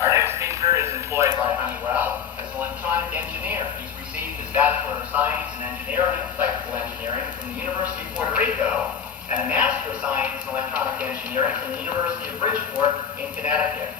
Our next speaker is employed by Honeywell as an electronic engineer. He's received his Bachelor of Science in Engineering, Electrical Engineering from the University of Puerto Rico and a Master of Science in Electronic Engineering from the University of Bridgeport in Connecticut.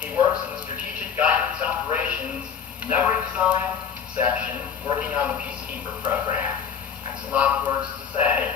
He works in the Strategic Guidance Operations Memory Design section, working on the Peacekeeper program. That's a lot of words to say.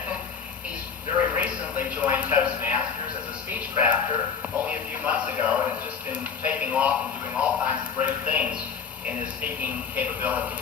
He's very recently joined Toastmasters as a speech crafter only a few months ago and has just been taking off and doing all kinds of great things in his speaking capabilities.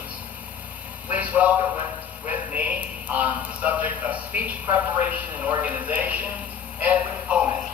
Please welcome with me on the subject of speech preparation and organization, Edwin Coleman.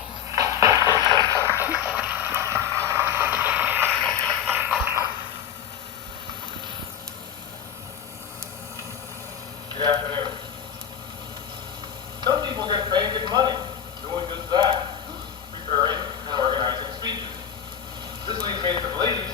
Good afternoon. Some people get paid good money doing just that, preparing and organizing speeches. This leads me to believe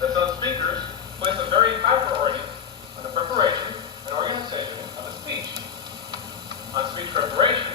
that some speakers place a very high priority on the preparation and organization of a speech. On speech preparation,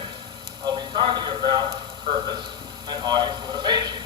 I'll be talking about purpose and audience motivation.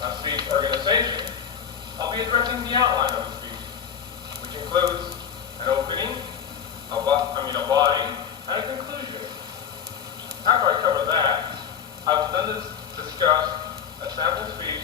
On speech organization, I'll be addressing the outline of the speech, which includes an opening, a body, and a conclusion. After I cover that, I will then discuss a sample speech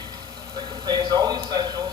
that contains all the essentials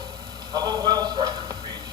of a well-structured speech.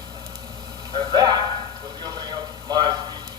And that was the opening of my speech.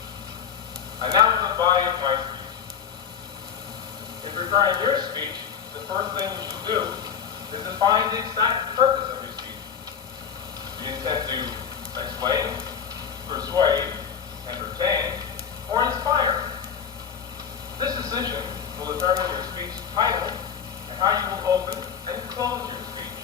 And now to the body of my speech. In preparing your speech, the first thing you should do is define the exact purpose of your speech. Do you intend to explain, persuade, entertain, or inspire? This decision will determine your speech title and how you will open and close your speech.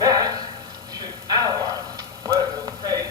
Next, you should analyze what it will take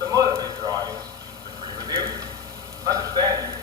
to motivate your audience to agree with you, understand you,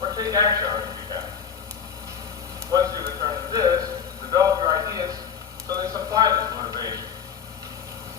or take action on your behalf. Once you've determined this, develop your ideas so they supply this motivation.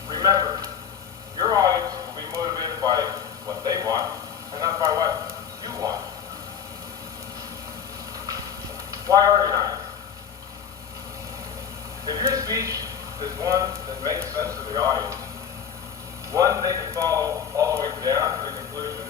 Remember, your audience will be motivated by what they want and not by what you want. Why organize? If your speech is one that makes sense to the audience, one they can follow all the way down to the conclusion,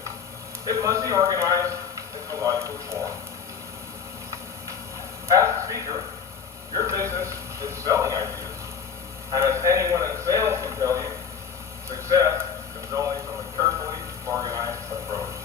it must be organized into a logical form. As a speaker, your business is selling ideas. And as anyone in sales can tell you, success comes only from a carefully organized approach.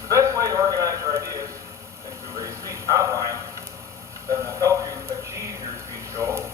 The best way to organize your ideas into a speech outline that will help you achieve your speech goal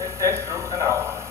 is through an outline.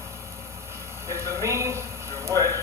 It's the means through which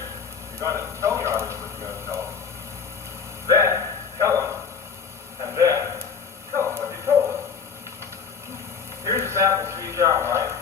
you're going to tell the audience what you're going to tell them. Then tell them, and then tell them what you told them. Here's a sample speech outline.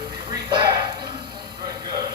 If you read that, you're doing good.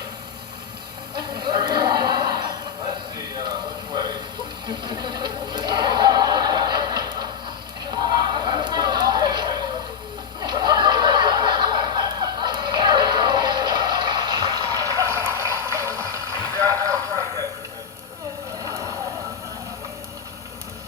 There we go. Let's see which way.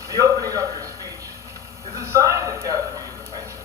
The opening of your speech is designed to capture your attention.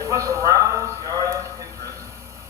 It must arouse the audience's interest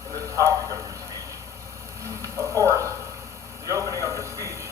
in the topic of your speech. Of course, the opening of your speech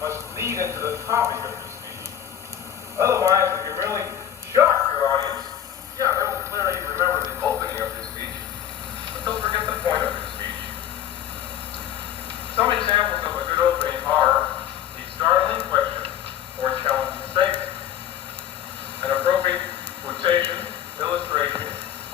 must lead into the topic of your speech. Otherwise, if you really shock your audience, they will clearly remember the opening of your speech, but they'll forget the point of your speech. Some examples of a good opening are a startling question or challenging statement, an appropriate quotation, illustration,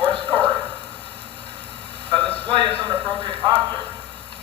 or story, a display of some appropriate object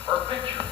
or picture,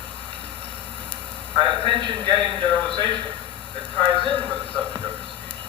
an attention-getting generalization that ties in with the subject of your speech.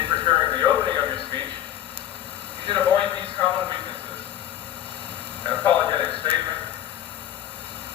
In preparing the opening of your speech, you should avoid these common weaknesses: an apologetic statement,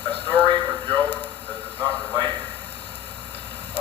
a story or joke that does not relate,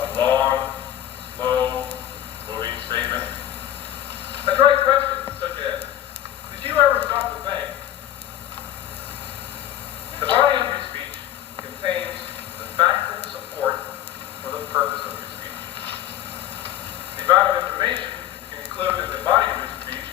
a long, slow, moving statement, a dry question such as, did you ever stop to think? The body of your speech contains the factual support purpose of your speech. The amount of information you can include in the body of your speech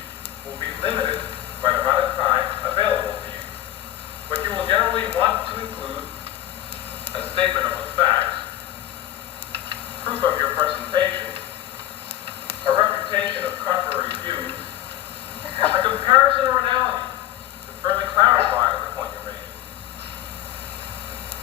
will be limited by the amount of time available to you. But you will generally want to include a statement of the facts, proof of your presentation, a refutation of contrary views, a comparison or analogy to further clarify the point you're making.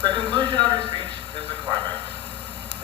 The conclusion of your speech is the climax.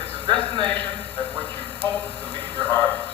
It's the destination at which you hope to leave your audience.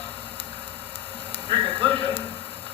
Your conclusion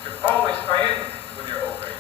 should always tie in with your opening,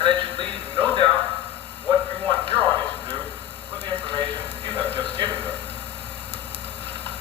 and it should leave no doubt what you want your audience to do with the information you have just given them.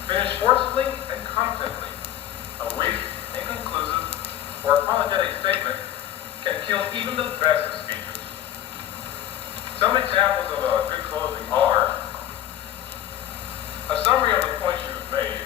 Finish forcefully and confidently. A weak, inconclusive, or apologetic statement can kill even the best of speeches. Some examples of a good closing are a summary of the points you have made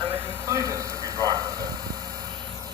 and the conclusions to be drawn from them,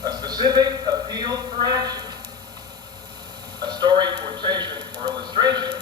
a specific appeal for action, a story, quotation, or illustration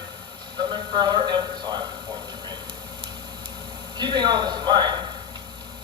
that may further emphasize the point you're making. Keeping all this in mind,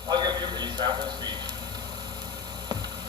I'll give you a sample speech.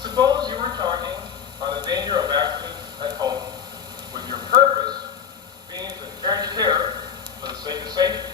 Suppose you were talking on the danger of accidents at home, with your purpose being to encourage care for the sake of safety.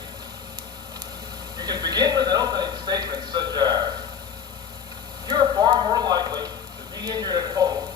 You can begin with an opening statement such as, "You are far more likely to be injured at home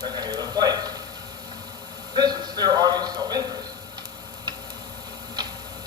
than any other place." This would steer audience self-interest.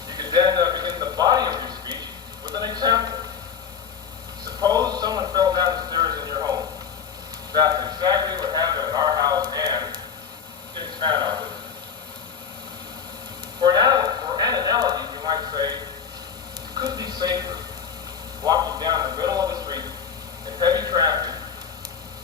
You could then begin the body of your speech with an example. Suppose someone fell down the stairs in your home. That's exactly what happened at our house, and you can expand on this. For an analogy, you might say, you could be safer walking down the middle of the street in heavy traffic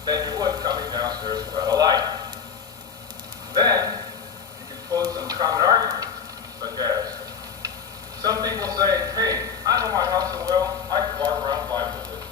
than you would coming downstairs without a light. Then, you can quote some common arguments, such as, some people say, "Hey, I know my house so well, I can walk around blindfolded."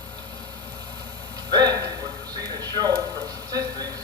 Then you would proceed and show from statistics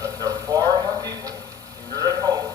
that there are far more people injured at home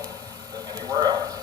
than anywhere else.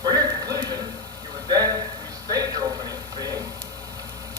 For your conclusion, you would then restate your opening theme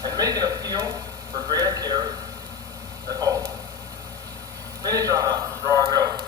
and make an appeal for greater care at home. Finish on a strong note.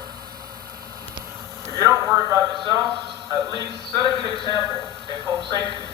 If you don't worry about yourself, at least set a good example in home safety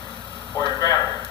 for your family.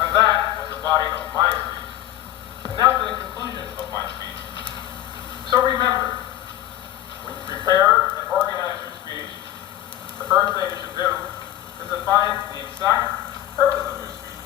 And that was the body of my speech. And now to the conclusion of my speech. So remember, when you prepare and organize your speech, the first thing you should do is define the exact purpose of your speech.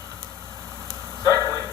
Secondly,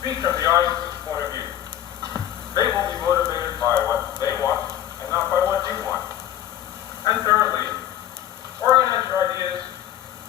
speak from the audience's point of view. They will be motivated by what they want and not by what you want. And thirdly, organize your ideas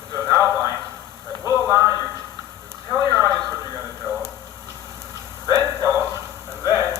into an outline that will allow you to tell your audience what you're going to tell them, then tell them, and then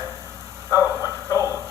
tell them what you told them.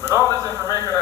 With all this information